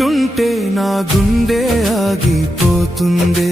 వింటుంటే నా గుండె ఆగిపోతుందే.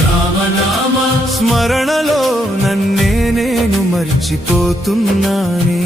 రామనామ స్మరణలో నన్నే నేను మర్చిపోతున్నానే.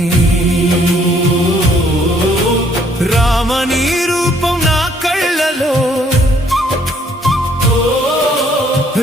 రామని రూపం నా కళ్ళలో,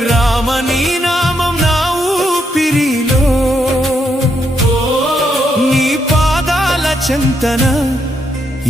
రామని నామం నా ఊపిరిలో. నీ పాదాల చెంతన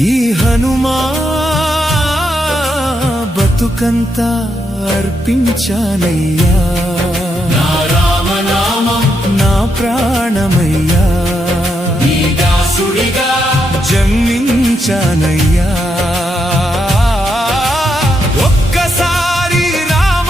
ఈ హనుమా బతుకంతా అర్పించానయ్యా. నా రామనామం నా ప్రాణమయ్యా, నీ దాసుడిగా జన్మించానయ్యా. ఒక్కసారి రామ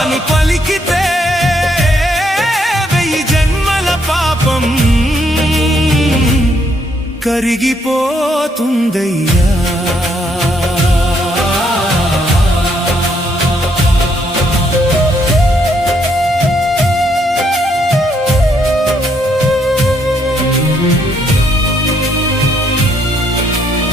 అని పలికితే 1000 జన్మల పాపం కరిగిపోతుందయ్యా.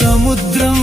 సముద్రం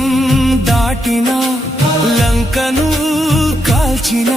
దాటిన లంకను కాల్చిన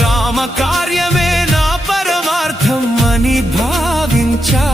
రామ కార్యమే నా పరమార్థం అని భావించా.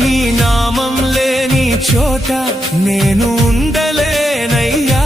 నీ నామం లేని చోట నేను ఉండలేనయ్యా.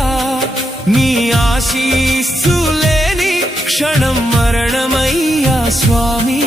నీ ఆశీస్సు లేని క్షణం మరణమయ్యా. స్వామి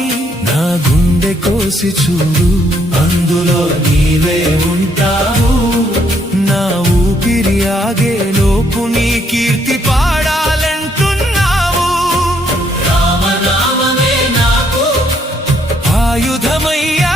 నా గుండె కోసి చూడు, అందులో నీవే ఉంటావు. నా ఊపిరి ఆగేలోపు నీ కీర్తి పాడాలంటున్నావు. రామనామమే నాకు ఆయుధమయ్యా,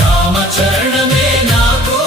రామచరణమే నాకు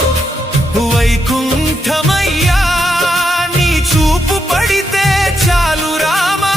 వైకుంఠమయ్యా. నీ చూపు పడితే చాలు రామా,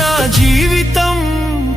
నా జీవితం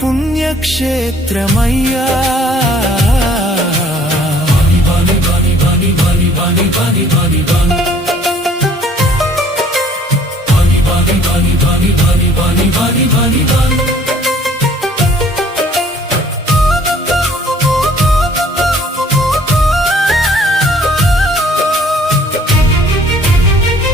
పుణ్యక్షేత్రమయ్యా.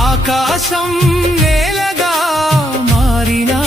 ఆకాశం నేలగా మారినా,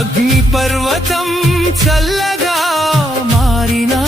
అగ్ని పర్వతం చల్లగా మారినా,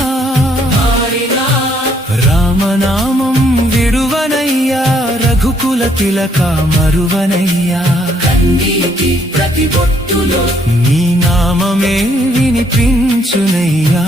రామనామం విడువనయ్యా. రఘుకుల తిలక మరువనయ్యా. కన్నీటి ప్రతి బొట్టులో నీ నామమే వినిపించునయ్యా.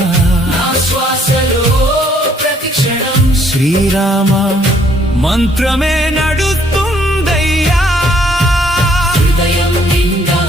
నా శ్వాసలో ప్రతి క్షణం శ్రీరామ మంత్రమే నడుస్తుందయ్యా. హృదయం నిండా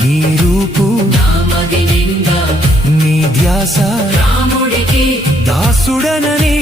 నీ రూపు, నామది నిండా నీ ధ్యాస. రాముడికి దాసుడనని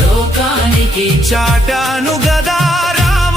లోకానికి చాటాను గదా రామ.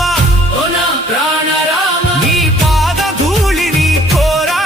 ఓ నా ప్రాణ రామ, నీ పాద ధూళిని కోరా,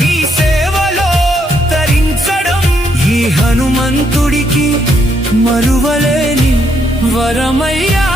నీ సేవలో తరించడం ఈ హనుమంతుడికి మరువలేని వరమయ్యా.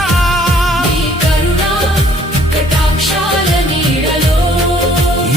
నీ కరుణ కటాక్షాల నీడలో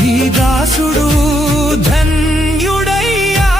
ఈ దాసుడు ధన్యుడయ్యా.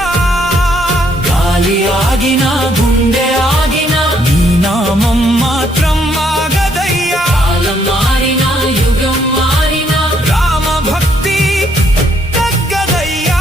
గాలి ఆగినా గుండె ఆగినా నీ నామం మాత్రం ఆగదయ్యా. కాలం మారినా యుగం మారినా రామ భక్తి తగ్గదయ్యా.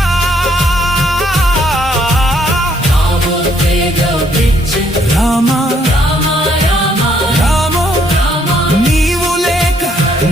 నామోపేగ బ్రిడ్జ్ రామ రామ రామ రామో, రామ. నీవు లేక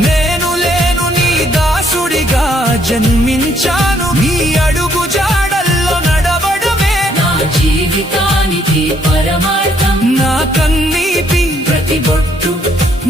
నేను లేను. నీ దాసుడిగా జన్మించాను. నీ అడుగు జాడల్లో నడవడమే నా జీవితానికి పరమార్థం. నా కన్నీటి ప్రతి బొట్టు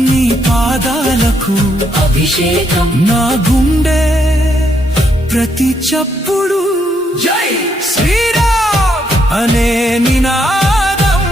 నీ పాదాలకు అభిషేకం. నా గుండె ప్రతి చప్పుడు జై శ్రీరామ్ అనే నినాదం.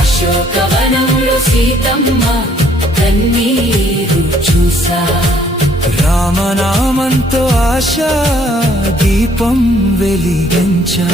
అశోకవనంలో సీతమ్మ కన్నీరు చూసా. రామనామంతో ఆశా దీపం వెలిగించా.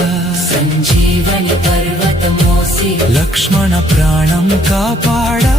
సంజీవని పర్వతం మోసి లక్ష్మణ ప్రాణం కాపాడా.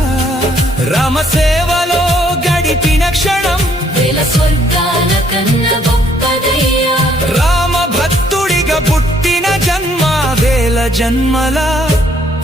రామ సేవలో గడిపిన క్షణం వేల స్వర్గాల కన్న జన్మల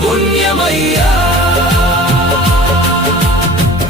పుణ్యమయ్యా.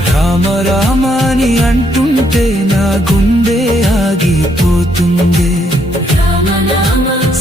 రామ రామాని అంటుంటే నా గుండె ఆగిపోతుంది.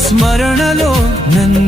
స్మరణలో నన్ను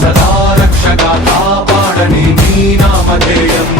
సదా రక్షగా కాపాడని నీ నామధేయం.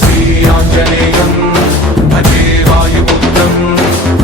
శ్రీ ఆంజనేయం భజే వాయుపుత్రం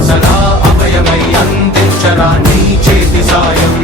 సదా అభయమై అందించరా నీ చేతి సాయం.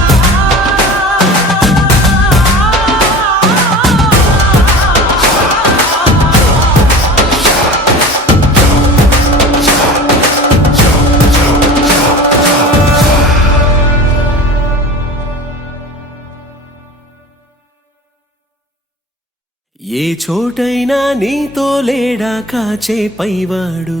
ఏ చోటైనా నీతో లేడా కాచే పైవాడు,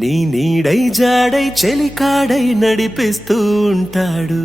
నీ నీడై జాడై చెలికాడై నడిపిస్తూ ఉంటాడు.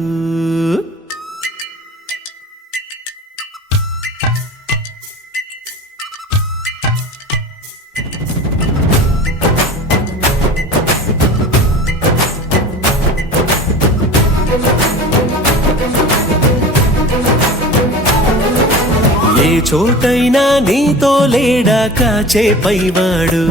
ఏ చోటైనా నీతో లేడా కాచే పైవాడు,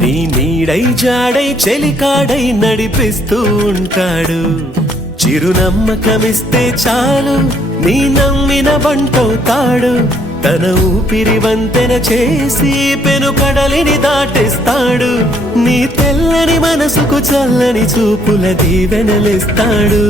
నీ నీడై జాడై చెలికాడై నడిపిస్తూ ఉంటాడు. చిరునమ్మకమిస్తే చాలు నీ నమ్మిన బంటవుతాడు. తన ఊపిరి వంతెన చేసి పెనుకడలిని దాటిస్తాడు. నీ తెల్లని మనసుకు చల్లని చూపుల దీవెనలిస్తాడు.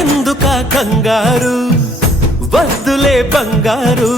ఎందుక కంగారు వద్దులే బంగారు,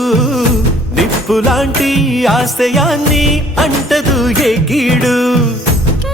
నిప్పులాంటి ఆశయాన్ని అంటదు ఏ కీడు.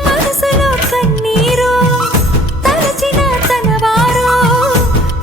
మనసులో కన్నీరు తలచిన తనవారు,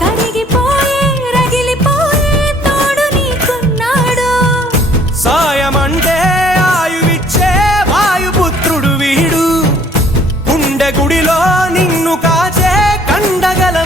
కరిగిపోయే రగిలిపోయే తోడు నీకున్నాడు. సాయమంటే ఆయువిచ్చే వాయుపుత్రుడు వీడు, గుండె గుడిలో నిన్ను కాచే కండగల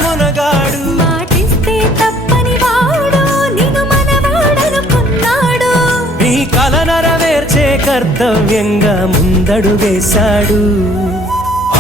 కర్తవ్యంగా ముందడుగేశాడు.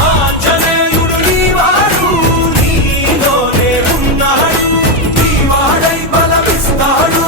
ఆంజనేయుడు నీవాడు, నీలోనే ఉన్నాడు. నీవాడై బలమిస్తాడు,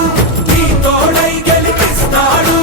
నీ తోడై గెలిపిస్తాడు.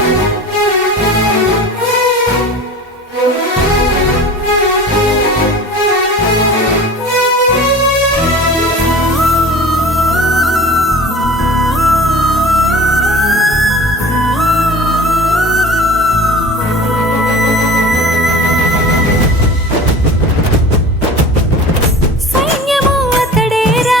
సైన్యము అతడేరా,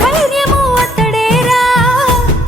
ధైర్యము అతడేరా,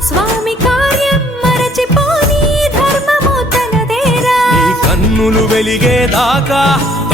స్వామి కార్యం మరచిపోని ధర్మము తనదేరా. నీ కన్నులు వెలిగేదాకా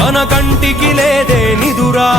తన కంటికి లేదే నిదురా.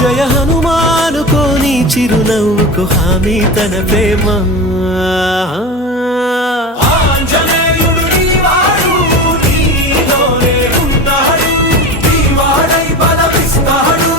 జయ హనుమానుకోని చిరునవ్వుకు హామీ తన ప్రేమ. ఆంజనేయుడు నీవాడు, నీలోనే ఉన్నాడు. నీవాడై బలమిస్తాడు,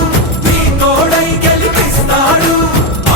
నీ తోడై గెలిపిస్తాడు.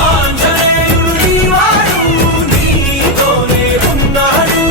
ఆంజనేయుడు నీవాడు, నీలోనే ఉన్నాడు.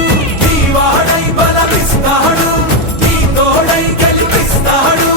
నీవాడై బలమిస్తాడు, నీ తోడై గెలిపిస్తాడు.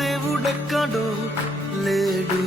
దేవుడెక్కడో లేడు,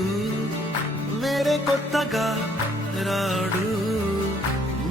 వేరే కొత్తగా రాడు.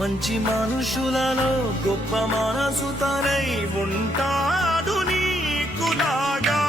మంచి మనుషులలో గొప్ప మనసు తనై ఉంటాడు. నీకులాగా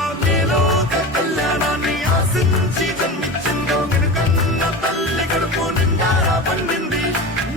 లోక కళ్యాణాన్ని ఆశించి జన్మించిందో వెనుకన్న తల్లి కడుపు నిండారా పండింది.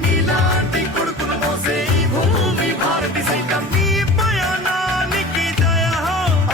నీలాంటి కొడుకును మోసే ఈ భూమి భారతి సైతం నీ పయనానికి జయ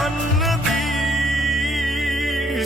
అన్నది.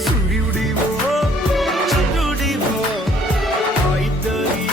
సూర్యుడివో చంద్రుడివో ఆ ఇద్దరి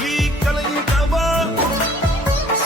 కలయికవో,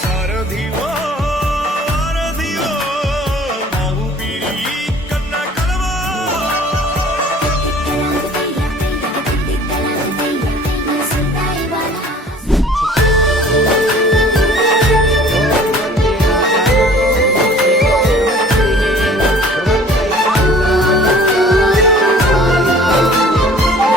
సారథివో వారధివో ఆ ఊపిరి కన్న కలవో.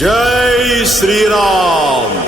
జై శ్రీరామ్.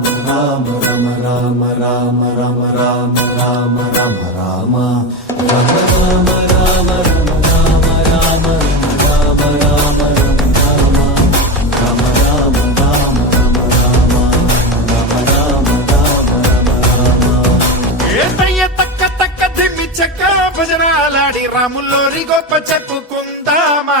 ఏతయ్య తక్క తక్క దిమ్మి చెక్క భజనాలాడి రాముల్లోరి గొప్ప చెప్పుకుందామా.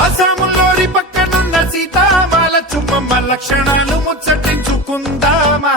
ఆసాముల్లోరి పక్కనున్న సీతామాల చుమ్మమ్మ లక్షణాలు ముచ్చటించుకుందామా.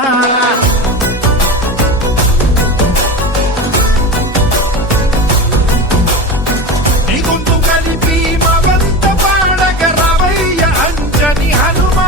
నీ గొంతు కలిపి మా వంత పాడగ రావయ్య అంజని హనుమా.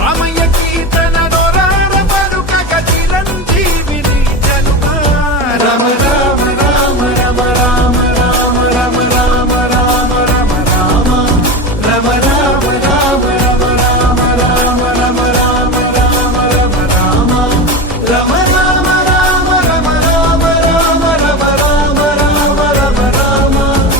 రామయ్య కీర్తన నోరార పలుకగ చిరంజీవిని జయ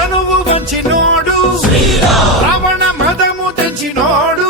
ధనువు వంచినోడు రావణ మదము తెంచినోడు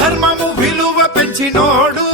ధర్మము విలువ పెంచినోడు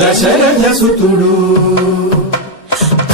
దశరథ సుతుడు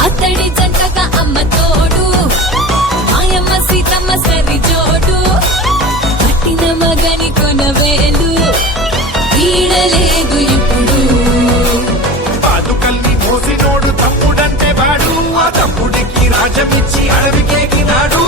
అతడి జంటగా అమ్మ తోడు మాయమ్మ సీతమ్మ సరి జోడు పట్టిన మగని కొనవేలు వీడలేదు ఇప్పుడు పాదుకల్ని మోసినోడు తమ్ముడంటే వాడు ఆ తమ్ముడికి రాజమిచ్చి అడవికేకినాడు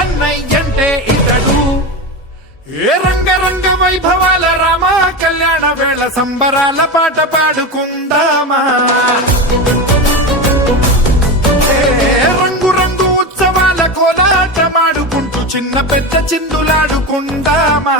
అన్నయ్యంటే ఇతడు ఏ రంగరంగ వైభవాల రామ కళ్యాణ వేళ సంబరాల పాట పాడుకుందామా ఏ రంగు రంగు ఉత్సవాల కోలాటమాడుకుంటూ చిన్న పెద్ద చిందులాడుకుందామా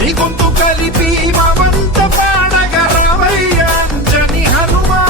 నీ గొంతు కలిపి మా వంత పాడగ రామయ్య అంజని హనుమా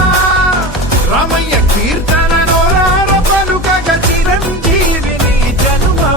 రామయ్య కీర్తన నోరార పలుకగ చిరంజీవిని జనుమా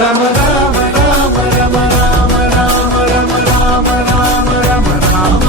రమ రామ రామ రమ రామ రామ రమ రామ రామ రమ రామ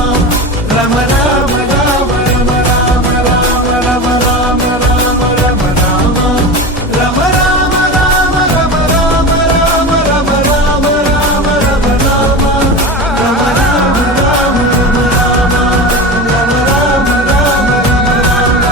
రమ రామ రామ రమ రామ రామ రమ రామ రామ రమ రామ రమ రామ రామ రమ రామ రామ రమ రామ రామ రమ రామ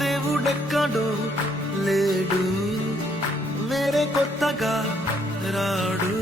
దేవుడెక్కడో లేడు వేరే కొత్తగా రాడు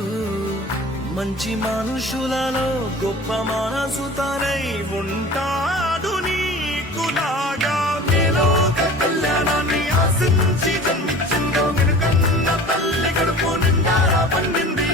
మంచి మనుషులలో గొప్ప మనసు తనై ఉంటాడు నీకులాగా నీలోక కళ్యాణాన్ని ఆశించి జన్మించిందో వెనుకన్న తల్లి కడుపు నిండారా పండింది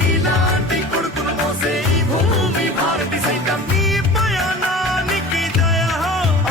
నీలాంటి కొడుకును మోసే ఈ భూమి భారతి సైతం నీ పయనానికి జయ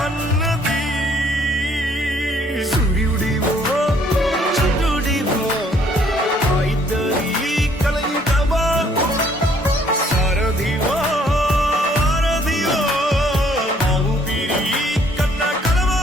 అన్నది సూర్యుడివో చంద్రుడివో ఆ ఇద్దరి కలయికవా సారథివో వారధివో ఆ ఊపిరి కన్న కలవా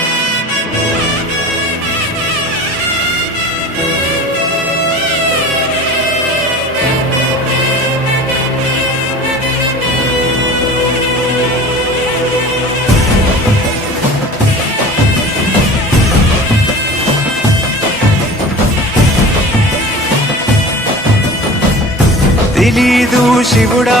తెలీదు శివుడా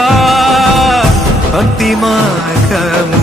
భక్తి మార్గము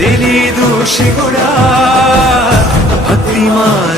తెలీదు శివుడా భక్తి మార్గము